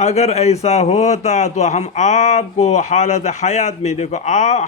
اگر ایسا ہوتا تو ہم آپ کو حالت حیات میں، دیکھو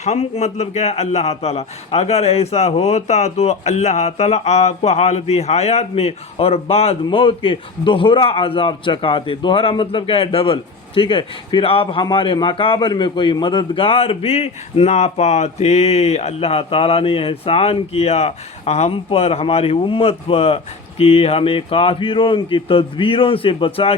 ہم مطلب کیا ہے اللہ تعالیٰ، اگر ایسا ہوتا تو اللہ تعالیٰ آپ کو حالت حیات میں اور بعد موت کے دوہرا عذاب چکاتے. دوہرا مطلب کیا ہے؟ ڈبل. ٹھیک ہے، پھر آپ ہمارے مقابل میں کوئی مددگار بھی نہ پاتے. اللہ تعالیٰ نے احسان کیا ہم پر، ہماری امت پر، کہ ہمیں کافروں کی تدبیروں سے بچا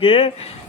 کے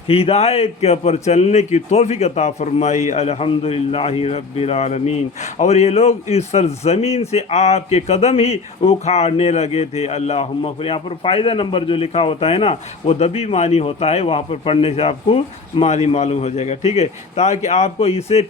ہدایت کے اوپر چلنے کی توفیق عطا فرمائی. الحمدللہ رب العالمین. اور یہ لوگ اس سرزمین سے آپ کے قدم ہی اکھاڑنے لگے تھے. اللہم اغفر. یہاں پر فائدہ نمبر جو لکھا ہوتا ہے نا، وہ دبی معنی ہوتا ہے، وہاں پر پڑھنے سے آپ کو معنی معلوم ہو جائے گا. ٹھیک ہے، تاکہ آپ کو اسے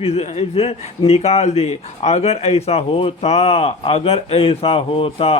نکال دے. اگر ایسا ہوتا،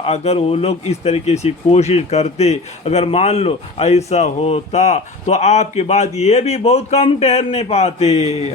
اگر وہ لوگ اس طریقے سے کوشش کرتے، اگر مان لو ایسا ہوتا تو آپ کے بعد یہ بھی بہت کم ٹھہرنے پاتے.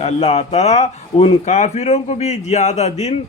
اللہ تعالیٰ ان کافروں کو بھی زیادہ دن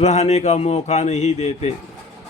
رہنے کا موقع نہیں دیتے.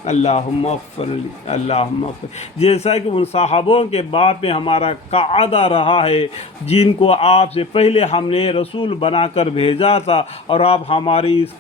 اللہم اغفر لی، اللہم اغفر. جیسا کہ ان صحابوں کے باب میں ہمارا قاعدہ رہا ہے، جن کو آپ سے پہلے ہم نے رسول بنا کر بھیجا تھا، اور آپ ہماری اس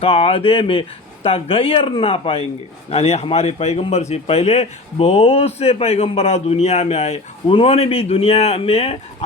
قاعدے میں تغیر نہ پائیں گے. یعنی ہمارے پیغمبر سے پہلے بہت سے پیغمبران دنیا میں آئے، انہوں نے بھی دنیا میں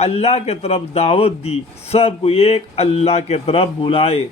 اللہ کے طرف دعوت دی، سب کو ایک اللہ کے طرف بلائے.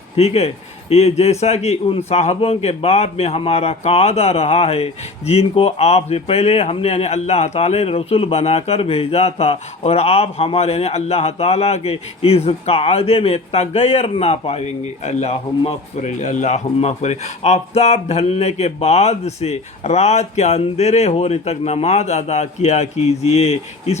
ٹھیک ہے، یہ جیسا کہ ان صحابوں کے باب میں ہمارا قاعدہ رہا ہے، جن کو آپ سے پہلے ہم نے یعنی اللہ تعالی نے رسول بنا کر بھیجا تھا، اور آپ ہمارے یعنی اللہ تعالیٰ کے اس قاعدے میں تغیر نہ پائیں گے. اللہم اغفر، اللہم اغفر. آفتاب ڈھلنے کے بعد سے رات کے اندھیرے ہونے تک نماز ادا کیا کیجیے. اس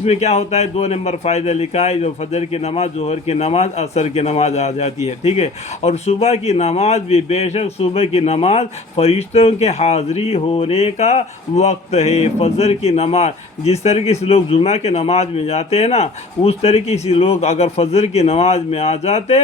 میں کیا ہوتا ہے؟ 2 نمبر فائدہ لکھا ہے، جو فجر کی نماز، ظہر کی نماز، عصر کی نماز آ جاتی ہے. ٹھیک ہے، اور صبح کی نماز بھی، بے شک صبح کی نماز فرشتوں کے حاضری ہونے کا وقت ہے. فجر کی نماز جس طریقے سے لوگ جمعہ کی نماز میں جاتے ہیں نا، اس طریقے سے لوگ اگر فجر کی نماز میں آ جاتے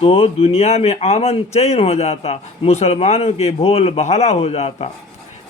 تو دنیا میں امن چین ہو جاتا، مسلمانوں کے بھول بھالا ہو جاتا.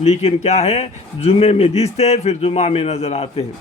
لیکن کیا ہے، جمعے میں دستے ہیں، پھر جمعہ میں نظر آتے ہیں.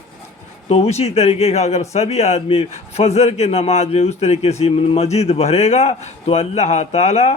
تو اسی طریقے کا اگر سبھی آدمی فجر کے نماز میں اس طریقے سے مزید بھرے گا تو اللہ تعالیٰ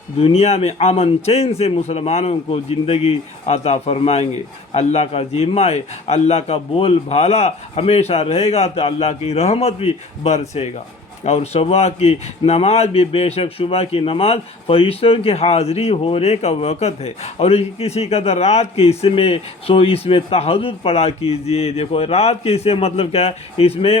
دنیا میں امن چین سے مسلمانوں کو زندگی عطا فرمائیں گے. اللہ کا ذمہ ہے، اللہ کا بول بھالا ہمیشہ رہے گا تو اللہ کی رحمت بھی برسے گا. اور صبح کی نماز بھی، بے شک صبح کی نماز فرشتوں کی حاضری ہونے کا وقت ہے. اور کسی قدر رات کے حصے میں اس میں تہجد پڑھا کیجیے. دیکھو رات کے حصے مطلب کیا ہے، اس میں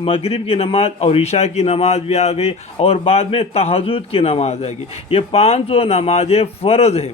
مغرب کی نماز اور عشاء کی نماز بھی آ گئی، اور بعد میں تہجد کی نماز آ گئی. یہ 5 نمازیں فرض ہیں.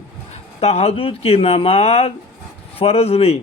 تہجد کی نماز فرض نہیں،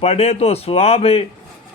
پڑھے تو ثواب ہے،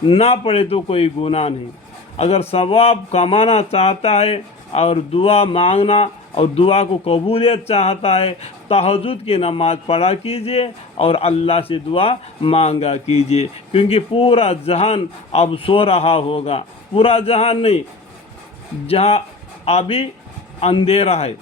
نہ پڑھے تو کوئی گناہ نہیں. اگر ثواب کمانا چاہتا ہے اور دعا مانگنا اور دعا کو قبولیت چاہتا ہے، تہجد کی نماز پڑھا کیجیے اور اللہ سے دعا مانگا کیجیے. کیونکہ پورا جہان اب سو رہا ہوگا. پورا جہان نہیں، جہاں ابھی اندھیرا ہے،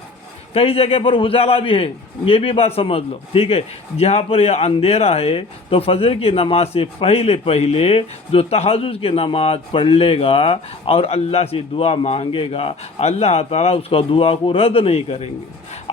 کئی جگہ پر اجالا بھی ہے، یہ بھی بات سمجھ لو. ٹھیک ہے، جہاں پر یہ اندھیرا ہے تو فجر کی نماز سے پہلے جو تہجد کی نماز پڑھ لے گا اور اللہ سے دعا مانگے گا، اللہ تعالیٰ اس کا دعا کو رد نہیں کریں گے.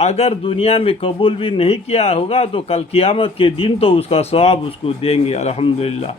اگر دنیا میں قبول بھی نہیں کیا ہوگا تو کل قیامت کے دن تو اس کا ثواب اس کو دیں گے. الحمدللہ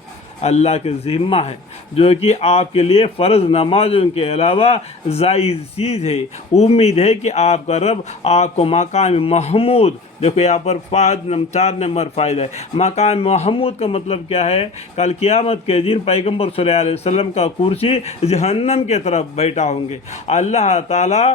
اللہ کے ذمہ ہے، جو کہ آپ کے لیے فرض نمازوں کے علاوہ جائز چیز ہے. امید ہے کہ آپ کا رب آپ کو مقام محمود، دیکھو یہاں پر 4 نمبر فائدہ ہے. مقام محمود کا مطلب کیا ہے؟ کل قیامت کے دن پیغمبر صلی اللہ علیہ وسلم کا کرسی جہنم کے طرف بیٹھا ہوں گے، اللہ تعالیٰ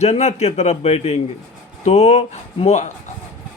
جنت کے طرف بیٹھیں گے. تو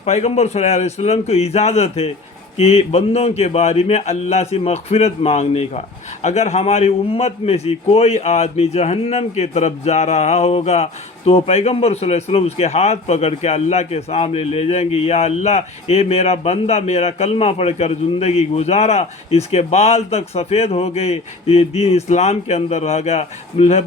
پیغمبر صلی اللہ علیہ وسلم کو اجازت ہے کہ بندوں کے بارے میں اللہ سے مغفرت مانگنے کا. اگر ہماری امت میں سے کوئی آدمی جہنم کی طرف جا رہا ہوگا تو پیغمبر صلی اللہ علیہ وسلم اس کے ہاتھ پکڑ کے اللہ کے سامنے لے جائیں گے. یا اللہ، یہ میرا بندہ میرا کلمہ پڑھ کر زندگی گزارا، اس کے بال تک سفید ہو گئے، یہ دین اسلام کے اندر رہ گیا،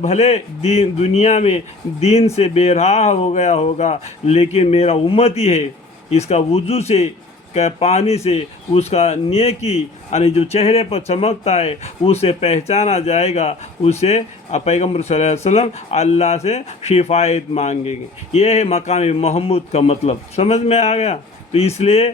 بھلے دنیا میں دین سے بے راہ ہو گیا ہوگا لیکن میرا امتی ہے، اس کا وضو سے کے پانی سے اس کا نیکی یعنی جو چہرے پر چمکتا ہے اسے پہچانا جائے گا، اسے پیغمبر صلی اللہ علیہ وسلم اللہ سے شفاعت مانگیں گے۔ یہ ہے مقام محمود کا مطلب، سمجھ میں آ گیا؟ تو اس لیے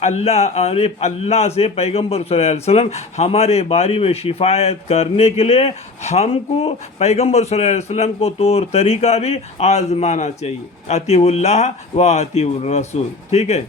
اللہ سے پیغمبر صلی اللہ علیہ وسلم ہمارے بارے میں شفاعت کرنے کے لیے ہم کو پیغمبر صلی اللہ علیہ وسلم کو طور طریقہ بھی آزمانا چاہیے، اطیعوا اللہ و اطیعوا الرسول، ٹھیک ہے؟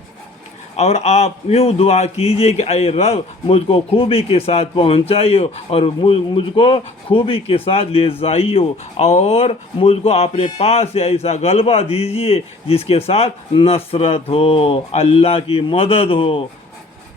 اور آپ یوں دعا کیجئے کہ اے رب مجھ کو خوبی کے ساتھ پہنچائیو اور مجھ کو خوبی کے ساتھ لے جائیو، اور مجھ کو اپنے پاس سے ایسا غلبہ دیجئے جس کے ساتھ نصرت ہو، اللہ کی مدد ہو۔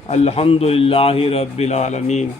الحمدللہ رب العالمین۔